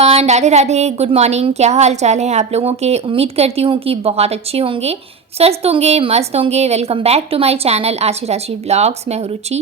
Everyone, Radhe Radhe, good morning. क्या हाल चाल है आप लोगों के? उम्मीद करती हूँ कि बहुत अच्छे होंगे, स्वस्थ होंगे, मस्त होंगे। Welcome back to my channel Aashi Rashi blogs. मैं हूँ रुचि।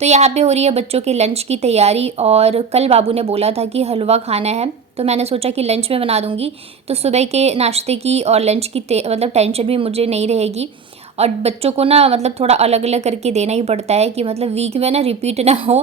तो यहाँ पे हो रही है बच्चों के लंच की तैयारी, और कल बाबू ने बोला था कि हलवा खाना है, तो मैंने सोचा कि लंच में बना दूँगी। तो सुबह के नाश्ते की और लंच की मतलब टेंशन भी मुझे नहीं रहेगी। और बच्चों को ना मतलब थोड़ा अलग अलग करके देना ही पड़ता है कि मतलब वीक में ना रिपीट ना हो।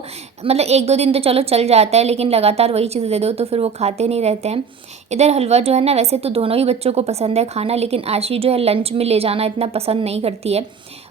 मतलब एक दो दिन तो चलो चल जाता है, लेकिन लगातार वही चीज़ दे दो तो फिर वो खाते नहीं रहते हैं। इधर हलवा जो है ना, वैसे तो दोनों ही बच्चों को पसंद है खाना, लेकिन आशी जो है लंच में ले जाना इतना पसंद नहीं करती है।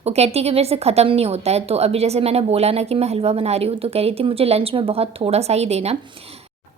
वो कहती है कि मेरे से ख़त्म नहीं होता है। तो अभी जैसे मैंने बोला ना कि मैं हलवा बना रही हूँ, तो कह रही थी मुझे लंच में बहुत थोड़ा सा ही देना।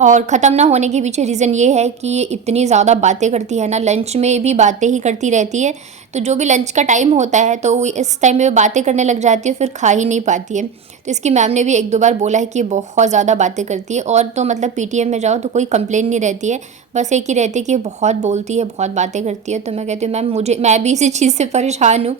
और ख़त्म ना होने के पीछे रीज़न ये है कि ये इतनी ज़्यादा बातें करती है ना, लंच में भी बातें ही करती रहती है। तो जो भी लंच का टाइम होता है तो इस टाइम में बातें करने लग जाती है, फिर खा ही नहीं पाती है। तो इसकी मैम ने भी एक दो बार बोला है कि बहुत ज़्यादा बातें करती है। और तो मतलब पीटीएम में जाओ तो कोई कंप्लेन नहीं रहती है, बस एक ही रहती है कि बहुत बोलती है, बहुत बातें करती है। तो मैं कहती हूँ मैम मैं भी इसी चीज़ से परेशान हूँ।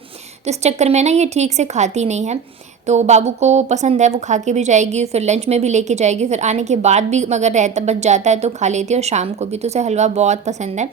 तो इस चक्कर में ना ये ठीक से खाती नहीं है। तो बाबू को पसंद है, वो खा के भी जाएगी, फिर लंच में भी लेके जाएगी, फिर आने के बाद भी अगर रहता बच जाता है तो खा लेती है, और शाम को भी। तो उसे हलवा बहुत पसंद है।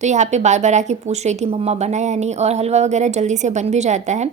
तो यहाँ पे बार बार आके पूछ रही थी मम्मा बना या नहीं, और हलवा वगैरह जल्दी से बन भी जाता है।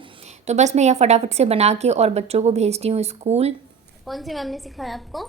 तो बस मैं यह फटाफट से बना के और बच्चों को भेजती हूँ स्कूल। कौन सी मैम ने सिखाया आपको?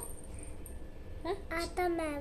आता मैम।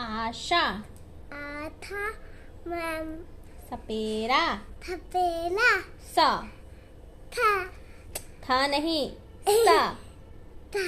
आशा। आथा मैम। सपेरा। थपेला। सा। था। था नहीं, सा। था।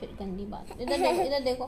फिर गंदी बात। इधर देखो, इधर देखो,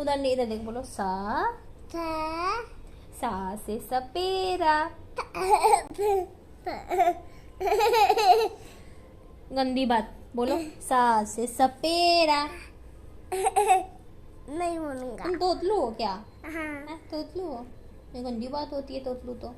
उधर नहीं, इधर देखो। बोलो सा। था। सा से सपेरा। गंदी बात। बोलो सा से सपेरा। नहीं बोलूंगा। तुम तोतलू हो क्या? हाँ। तोतलू हो? ये गंदी बात होती है तोतलू तो।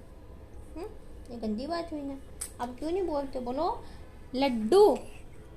ये गंदी बात हुई ना। अब क्यों नहीं बोलते? बोलो लड्डू।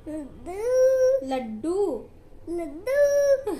लड्डू। लड्डू। लड्डू।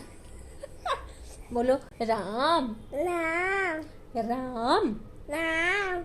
बोलो राम। राम। राम। राम।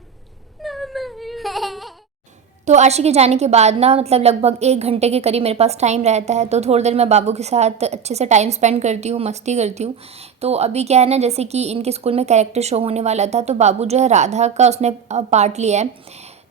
तो आशी के जाने के बाद ना मतलब लगभग 1 घंटे के करीब मेरे पास टाइम रहता है। तो थोड़ी देर मैं बाबू के साथ अच्छे से टाइम स्पेंड करती हूँ, मस्ती करती हूँ। तो अभी क्या है ना, जैसे कि इनके स्कूल में कैरेक्टर शो होने वाला था, तो बाबू जो है राधा का उसने पार्ट लिया है।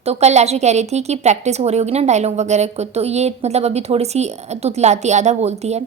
तो कल आशी कह रही थी कि प्रैक्टिस हो रही होगी ना डायलॉग वगैरह को, तो ये मतलब अभी थोड़ी सी तुतलाती, आधा बोलती है।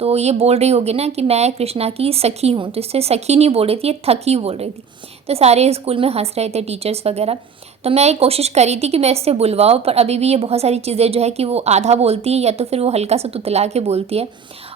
तो ये बोल रही होगी ना कि मैं कृष्णा की सखी हूँ, तो इससे सखी नहीं बोल रही थी, ये थकी बोल रही थी। तो सारे स्कूल में हंस रहे थे टीचर्स वगैरह। तो मैं कोशिश करी थी कि मैं इससे बुलवाऊँ, पर अभी भी ये बहुत सारी चीज़ें जो है कि वो आधा बोलती है, या तो फिर वो हल्का सा तुतला के बोलती है।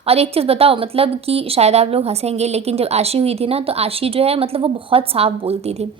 और एक चीज़ बताओ, मतलब कि शायद आप लोग हंसेंगे, लेकिन जब आशी हुई थी ना, तो आशी जो है मतलब वो बहुत साफ बोलती थी।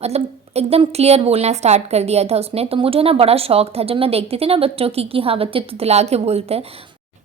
मतलब एकदम क्लियर बोलना स्टार्ट कर दिया था उसने। तो मुझे ना बड़ा शौक था जब मैं देखती थी ना बच्चों की कि हाँ बच्चे तुतला के बोलते हैं,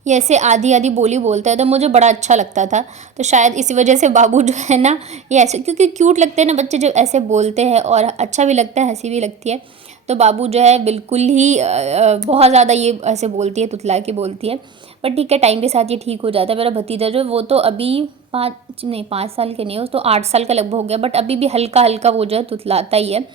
ये ऐसे आधी आधी बोली बोलता है, तो मुझे बड़ा अच्छा लगता था। तो शायद इसी वजह से बाबू जो है ना, ये ऐसे, क्योंकि क्यूट लगते हैं ना बच्चे जब ऐसे बोलते हैं, और अच्छा भी लगता है, हंसी भी लगती है। तो बाबू जो है बिल्कुल ही बहुत ज़्यादा ये ऐसे बोलती है, तुतला के बोलती है। बट ठीक है, टाइम के साथ ये ठीक हो जाता है। मेरा भतीजा जो है वो तो अभी 5 साल के नहीं हो, तो 8 साल का लगभग हो गया, बट अभी भी हल्का हल्का वो जो है तुतलाता ही है।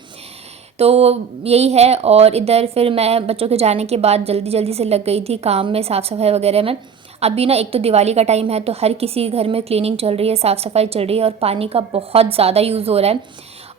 तो यही है। और इधर फिर मैं बच्चों के जाने के बाद जल्दी जल्दी से लग गई थी काम में, साफ़ सफाई वगैरह में। अभी ना एक तो दिवाली का टाइम है, तो हर किसी घर में क्लीनिंग चल रही है, साफ़ सफाई चल रही है, और पानी का बहुत ज़्यादा यूज़ हो रहा है।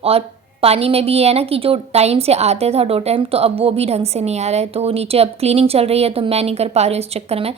और पानी में भी ये है ना कि जो टाइम से आते था 2 टाइम, तो अब वो भी ढंग से नहीं आ रहा है। तो नीचे अब क्लीनिंग चल रही है, तो मैं नहीं कर पा रही हूँ इस चक्कर में,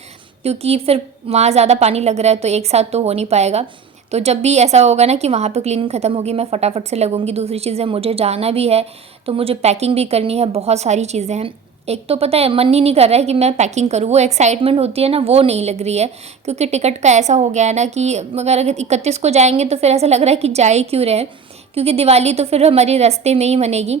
क्योंकि फिर वहाँ ज़्यादा पानी लग रहा है, तो एक साथ तो हो नहीं पाएगा। तो जब भी ऐसा होगा ना कि वहाँ पे क्लीनिंग ख़त्म होगी, मैं फटाफट से लगूंगी। दूसरी चीज़ है, मुझे जाना भी है, तो मुझे पैकिंग भी करनी है, बहुत सारी चीज़ें हैं। एक तो पता है मन ही नहीं कर रहा है कि मैं पैकिंग करूँ, वो एक्साइटमेंट होती है ना, वो नहीं लग रही है। क्योंकि टिकट का ऐसा हो गया है ना कि अगर 31 को जाएंगे तो फिर ऐसा लग रहा है कि जा ही क्यों रहे हैं, क्योंकि दिवाली तो फिर हमारी रास्ते में ही मनेगी।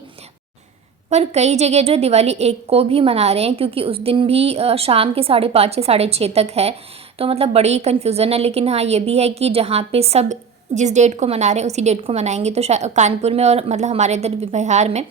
पर कई जगह जो है दिवाली 1 को भी मना रहे हैं, क्योंकि उस दिन भी शाम के 5:30 या 6:30 तक है। तो मतलब बड़ी कन्फ्यूज़न है। लेकिन हाँ ये भी है कि जहाँ पे सब जिस डेट को मना रहे हैं उसी डेट को मनाएंगे। तो कानपुर में और मतलब हमारे इधर बिहार में,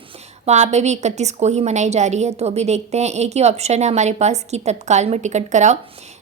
वहाँ पे भी 31 को ही मनाई जा रही है। तो अभी देखते हैं, एक ही ऑप्शन है हमारे पास कि तत्काल में टिकट कराओ,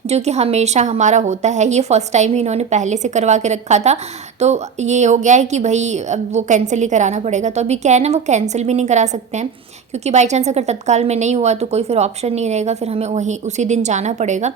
जो कि हमेशा हमारा होता है। ये फर्स्ट टाइम ही इन्होंने पहले से करवा के रखा था, तो ये हो गया है कि भाई अब वो कैंसिल ही कराना पड़ेगा। तो अभी क्या है ना, वो कैंसिल भी नहीं करा सकते हैं, क्योंकि बाई चांस अगर तत्काल में नहीं हुआ तो कोई फिर ऑप्शन नहीं रहेगा, फिर हमें वहीं उसी दिन जाना पड़ेगा।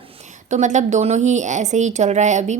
तो मतलब दोनों ही ऐसे ही चल रहा है अभी।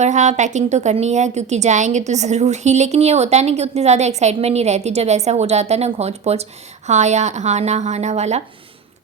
पर हाँ, पैकिंग तो करनी है क्योंकि जाएंगे तो ज़रूर ही। लेकिन ये होता है ना कि उतनी ज़्यादा एक्साइटमेंट नहीं रहती जब ऐसा हो जाता है ना घौंच पौच, हाँ या हाँ ना वाला।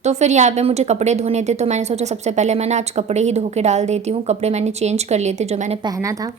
तो फिर यहाँ पे मुझे कपड़े धोने थे, तो मैंने सोचा सबसे पहले मैं ना आज कपड़े ही धो के डाल देती हूँ। कपड़े मैंने चेंज कर लिए थे जो मैंने पहना था,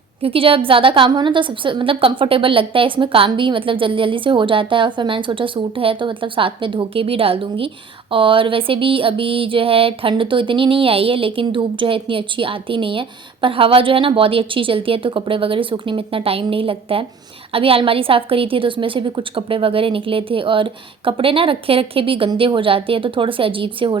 क्योंकि जब ज़्यादा काम हो ना तो सबसे मतलब कंफर्टेबल लगता है, इसमें काम भी मतलब जल्दी जल्दी से हो जाता है। और फिर मैंने सोचा सूट है तो मतलब साथ में धो के भी डाल दूँगी। और वैसे भी अभी जो है ठंड तो इतनी नहीं आई है, लेकिन धूप जो है इतनी अच्छी आती नहीं है, पर हवा जो है ना बहुत ही अच्छी चलती है, तो कपड़े वगैरह सूखने में इतना टाइम नहीं लगता है। अभी अलमारी साफ़ करी थी तो उसमें से भी कुछ कपड़े वगैरह निकले थे, और कपड़े ना रखे रखे भी गंदे हो जाते हैं, तो थोड़े से अजीब से हो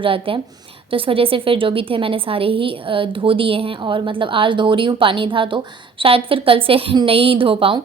जाते हैं। तो इस वजह से फिर जो भी थे मैंने सारे ही धो दिए हैं, और मतलब आज धो रही हूँ, पानी था तो शायद फिर कल से नहीं धो पाऊँ।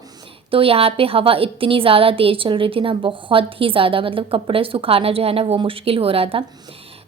तो यहाँ पे हवा इतनी ज़्यादा तेज़ चल रही थी ना, बहुत ही ज़्यादा, मतलब कपड़े सुखाना जो है ना वो मुश्किल हो रहा था।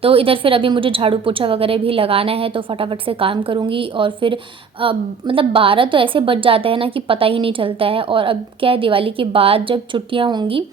तो इधर फिर अभी मुझे झाड़ू पोछा वगैरह भी लगाना है, तो फटाफट से काम करूँगी। और फिर मतलब 12 तो ऐसे बज जाते हैं ना कि पता ही नहीं चलता है। और अब क्या है, दिवाली के बाद जब छुट्टियाँ होंगी,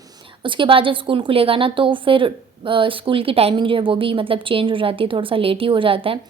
उसके बाद जब स्कूल खुलेगा ना, तो फिर स्कूल की टाइमिंग जो है वो भी मतलब चेंज हो जाती है, थोड़ा सा लेट ही हो जाता है।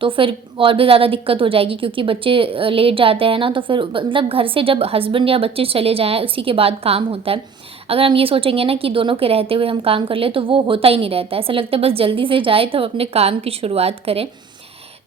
तो फिर और भी ज़्यादा दिक्कत हो जाएगी, क्योंकि बच्चे लेट जाते हैं ना, तो फिर मतलब घर से जब हस्बैंड या बच्चे चले जाएँ उसी के बाद काम होता है। अगर हम ये सोचेंगे ना कि दोनों के रहते हुए हम काम कर लें, तो वो होता ही नहीं रहता है। ऐसा लगता है बस जल्दी से जाए तो अपने काम की शुरुआत करें।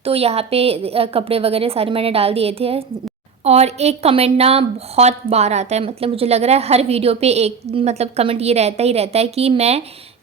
तो यहाँ पे कपड़े वगैरह सारे मैंने डाल दिए थे। और एक कमेंट ना बहुत बार आता है, मतलब मुझे लग रहा है हर वीडियो पे एक मतलब कमेंट ये रहता ही रहता है कि मैं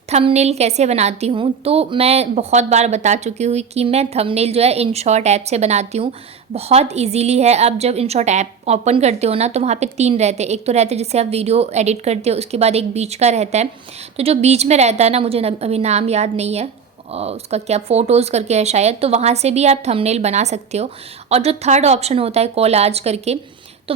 थंबनेल कैसे बनाती हूँ। तो मैं बहुत बार बता चुकी हूँ कि मैं थंबनेल जो है InShot ऐप से बनाती हूँ। बहुत इजीली है। आप जब InShot ऐप ओपन करते हो ना, तो वहाँ पे 3 रहते हैं। एक तो रहता है जिससे आप वीडियो एडिट करते हो, उसके बाद एक बीच का रहता है। तो जो बीच में रहता है ना, मुझे अभी नाम याद नहीं है, उसका क्या फ़ोटोज़ करके है शायद, तो वहाँ से भी आप थंबनेल बना सकते हो। और जो थर्ड ऑप्शन होता है कोलाज करके, तो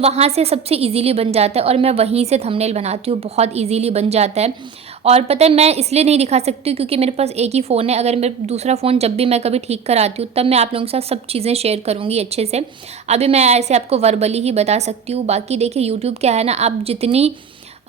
वहाँ से सबसे इजीली बन जाता है, और मैं वहीं से थंबनेल बनाती हूँ, बहुत इजीली बन जाता है। और पता है मैं इसलिए नहीं दिखा सकती हूँ क्योंकि मेरे पास एक ही फ़ोन है। अगर मेरे दूसरा फ़ोन जब भी मैं कभी ठीक कराती हूँ, तब मैं आप लोगों के साथ सब चीज़ें शेयर करूँगी अच्छे से। अभी मैं ऐसे आपको वर्बली ही बता सकती हूँ। बाकी देखिए यूट्यूब क्या है ना, आप जितनी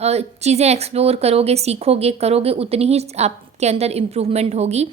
चीज़ें एक्सप्लोर करोगे, सीखोगे, करोगे, उतनी ही आपके अंदर इम्प्रूवमेंट होगी।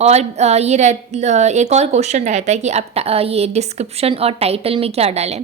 और एक और क्वेश्चन रहता है कि आप ये डिस्क्रिप्शन और टाइटल में क्या डालें।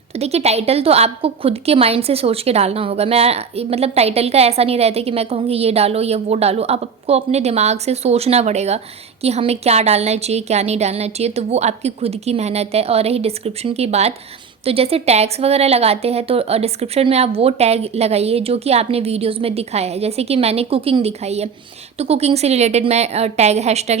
तो देखिए टाइटल तो आपको खुद के माइंड से सोच के डालना होगा। मैं मतलब टाइटल का ऐसा नहीं रहता कि मैं कहूँगी ये डालो या वो डालो। आपको अपने दिमाग से सोचना पड़ेगा कि हमें क्या डालना चाहिए, क्या नहीं डालना चाहिए। तो वो आपकी खुद की मेहनत है। और रही डिस्क्रिप्शन की बात, तो जैसे टैग्स वगैरह लगाते हैं, तो डिस्क्रिप्शन में आप वो टैग लगाइए जो कि आपने वीडियोज़ में दिखाया है। जैसे कि मैंने कुकिंग दिखाई है, तो कुकिंग से रिलेटेड मैं टैग हैशटैग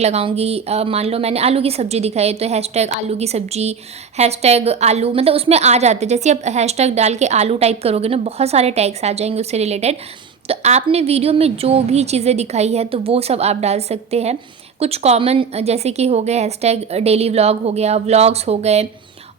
लगाऊंगी। मान लो मैंने आलू की सब्ज़ी दिखाई है, तो हैशटैग आलू की सब्ज़ी, हैशटैग आलू, मतलब उसमें आ जाते हैं। जैसे आप हैशटैग डाल के आलू टाइप करोगे ना, बहुत सारे टैग्स आ जाएंगे उससे रिलेटेड। तो आपने वीडियो में जो भी चीज़ें दिखाई है तो वो सब आप डाल सकते हैं। कुछ कॉमन जैसे कि हो गए हैशटैग डेली व्लॉग हो गया, व्लॉग्स हो गए,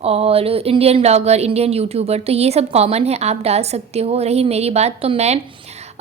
और इंडियन ब्लॉगर, इंडियन यूट्यूबर, तो ये सब कॉमन है, आप डाल सकते हो। रही मेरी बात, तो मैं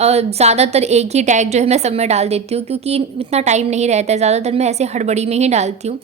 ज़्यादातर एक ही टैग जो है मैं सब में डाल देती हूँ, क्योंकि इतना टाइम नहीं रहता है। ज़्यादातर मैं ऐसे हड़बड़ी में ही डालती हूँ।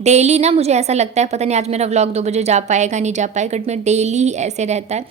डेली ना मुझे ऐसा लगता है पता नहीं आज मेरा व्लॉग 2 बजे जा पाएगा नहीं जा पाएगा, बट मैं डेली ही ऐसे रहता है।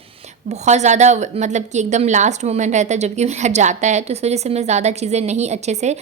बहुत ज़्यादा मतलब कि एकदम लास्ट मोमेंट रहता है जबकि मेरा जाता है, तो इस वजह से मैं ज़्यादा चीज़ें नहीं अच्छे से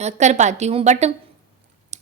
कर पाती हूँ। बट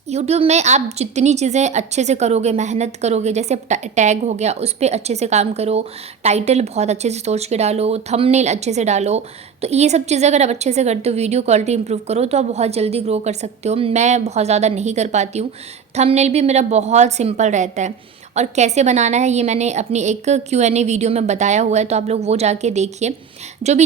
यूट्यूब में आप जितनी चीज़ें अच्छे से करोगे, मेहनत करोगे, जैसे टैग हो गया उस पर अच्छे से काम करो, टाइटल बहुत अच्छे से सोच के डालो, थंबनेल अच्छे से डालो, तो ये सब चीज़ें अगर आप अच्छे से करते हो, वीडियो क्वालिटी इंप्रूव करो, तो आप बहुत जल्दी ग्रो कर सकते हो। मैं बहुत ज़्यादा नहीं कर पाती हूँ। थंबनेल भी मेरा बहुत सिंपल रहता है। और कैसे बनाना है ये मैंने अपनी एक Q&A वीडियो में बताया हुआ है, तो आप लोग वो जाके देखिए। जो भी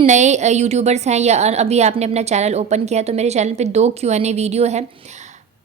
नए यूट्यूबर्स हैं या अभी आपने अपना चैनल ओपन किया, तो मेरे चैनल पे 2 Q&A वीडियो है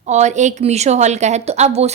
और एक मीशो हॉल का है। तो आप वो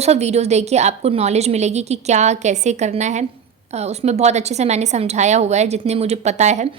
सब वीडियोस देखिए, आपको नॉलेज मिलेगी कि क्या कैसे करना है। उसमें बहुत अच्छे से मैंने समझाया हुआ है जितने मुझे पता है।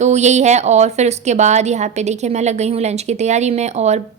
तो यही है। और फिर उसके बाद यहाँ पे देखिए मैं लग गई हूँ लंच की तैयारी में, और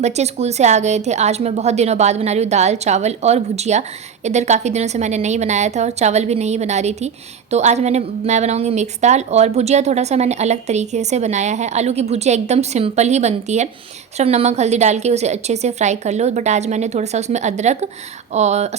बच्चे स्कूल से आ गए थे। आज मैं बहुत दिनों बाद बना रही हूँ दाल चावल और भुजिया। इधर काफ़ी दिनों से मैंने नहीं बनाया था, और चावल भी नहीं बना रही थी। तो आज मैं बनाऊँगी मिक्स दाल, और भुजिया थोड़ा सा मैंने अलग तरीके से बनाया है। आलू की भुजिया एकदम सिंपल ही बनती है, सिर्फ नमक हल्दी डाल के उसे अच्छे से फ्राई कर लो। बट आज मैंने थोड़ा सा उसमें अदरक और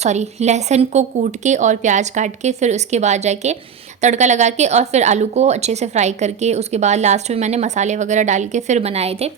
लहसुन को कूट के और प्याज काट के, फिर उसके बाद जाके तड़का लगा के, और फिर आलू को अच्छे से फ्राई करके, उसके बाद लास्ट में मैंने मसाले वगैरह डाल के फिर बनाए थे।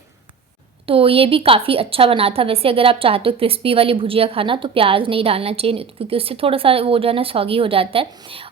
तो ये भी काफ़ी अच्छा बना था। वैसे अगर आप चाहते हो क्रिस्पी वाली भुजिया खाना तो प्याज नहीं डालना चाहिए, क्योंकि उससे थोड़ा सा वो जो है ना सॉगी हो जाता है।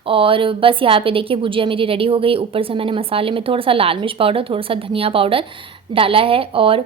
और बस यहाँ पे देखिए भुजिया मेरी रेडी हो गई। ऊपर से मैंने मसाले में थोड़ा सा लाल मिर्च पाउडर, थोड़ा सा धनिया पाउडर डाला है। और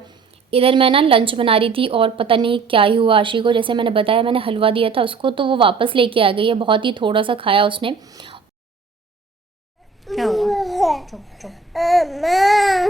इधर मैं ना लंच बना रही थी और पता नहीं क्या ही हुआ आशी को। जैसे मैंने बताया, मैंने हलवा दिया था उसको तो वो वापस लेके आ गई है। बहुत ही थोड़ा सा खाया उसने। क्या हुआ? चुप चुप।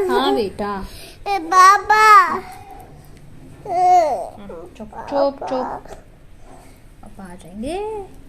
हाँ बेटा। बाबा चुप चुप चुप। अब आ जाएंगे,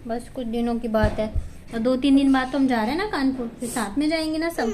बस कुछ दिनों की बात है। और 2-3 दिन बाद तो हम जा रहे हैं ना कानपुर, फिर साथ में जाएंगे ना सब।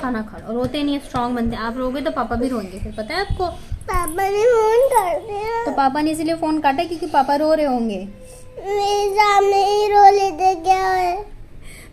खाना खा लो, रोते नहीं, स्ट्रांग बनते। आप रोगे तो पापा भी रोएंगे फिर, पता है आपको। पापा ने फोन कर दिया। तो पापा ने इसीलिए फोन काटा क्योंकि पापा रो रहे होंगे। मेरे सामने ही रो लेते क्या है?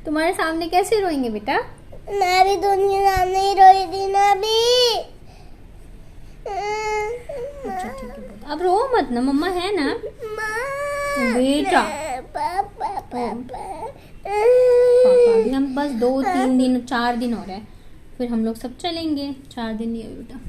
तुम्हारे सामने कैसे रोएंगे बेटा? मैं भी दुनिया सामने ही रोई थी ना अभी। अच्छा ठीक है बेटा, अब रो मत ना, मम्मा है ना बेटा। पापा पापा भी हम बस 2-3 दिन 4 दिन हो रहे हैं, फिर हम लोग सब चलेंगे। 4 दिन नहीं है बेटा,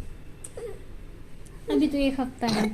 अभी तो 1 हफ्ता है।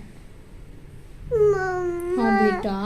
हाँ बेटा।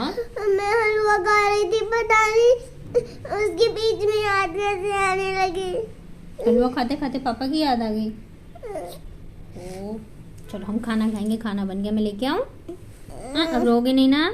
मैं हलवा खा रही थी, पता नहीं उसके बीच में याद कैसे आने लगी। हलवा खाते खाते पापा की याद आ गई। ओ चलो हम खाना खाएंगे, खाना बन गया, मैं लेके आऊँ? अब रोगे नहीं ना?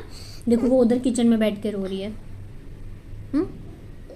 देखो वो उधर किचन में बैठ के रो रही है।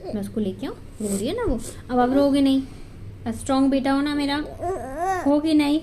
मैं उसको लेके आऊँ? रो रही है ना वो। अब रोगे नहीं? स्ट्रॉन्ग बेटा हो ना मेरा, होगी नहीं?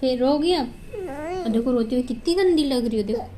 फिर रोगी अब? और देखो रोती हुई कितनी गंदी लग रही हो, देखो।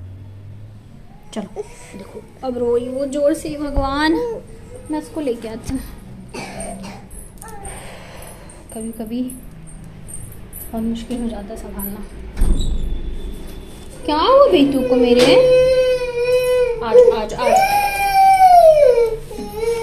चलो देखो अब रोई वो जोर से। भगवान, मैं उसको लेके आती हूँ। कभी कभी बहुत मुश्किल हो जाता है संभालना। क्या हुआ बेटू को मेरे? आज आज आज।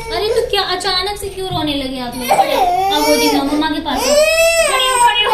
अरे तो क्या अचानक से क्यों रोने लगे आप लोग? खड़े अब वो देखना मम्मा के पास। खड़े हो खड़े हो।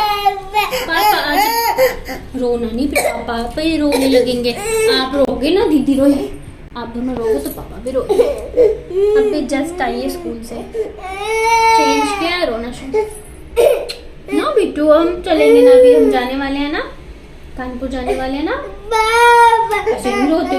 पापा आज रोना नहीं, फिर पापा पे रोने लगेंगे। आप रोगे ना दीदी रोए, आप दोनों रोगे तो पापा भी रोए। अभी जस्ट आइए स्कूल से, चेंज किया है, रोना शुरू ना बेटू। हम चलेंगे ना, अभी हम जाने वाले हैं ना, कानपुर जाने वाले हैं ना। ऐसे नहीं रोते,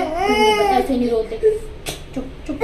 ऐसे नहीं रोते। चुप चुप चुप।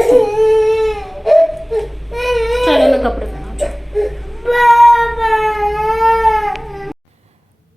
चलो मैं कपड़े पहनाऊं।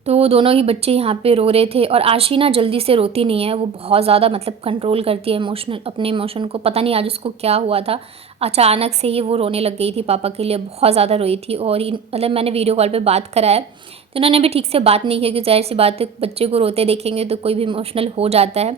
तो दोनों ही बच्चे यहाँ पे रो रहे थे। और आशी ना जल्दी से रोती नहीं है, वो बहुत ज़्यादा मतलब कंट्रोल करती है इमोशनल, अपने इमोशन को। पता नहीं आज उसको क्या हुआ था, अचानक से ही वो रोने लग गई थी। पापा के लिए बहुत ज़्यादा रोई थी। और मतलब मैंने वीडियो कॉल पे बात करा है तो उन्होंने भी ठीक से बात नहीं की, क्योंकि जाहिर सी बात है बच्चे को रोते देखेंगे तो कोई भी इमोशनल हो जाता है।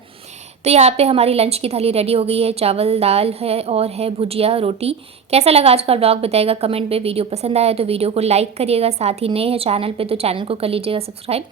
तो यहाँ पे हमारी लंच की थाली रेडी हो गई है। चावल दाल है और है भुजिया रोटी। कैसा लगा आज का व्लॉग बताइएगा कमेंट पे। वीडियो पसंद आया तो वीडियो को लाइक करिएगा, साथ ही नए हैं चैनल पे तो चैनल को कर लीजिएगा सब्सक्राइब।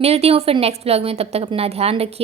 मिलती हूँ फिर नेक्स्ट व्लॉग में, तब तक अपना ध्यान रखिए।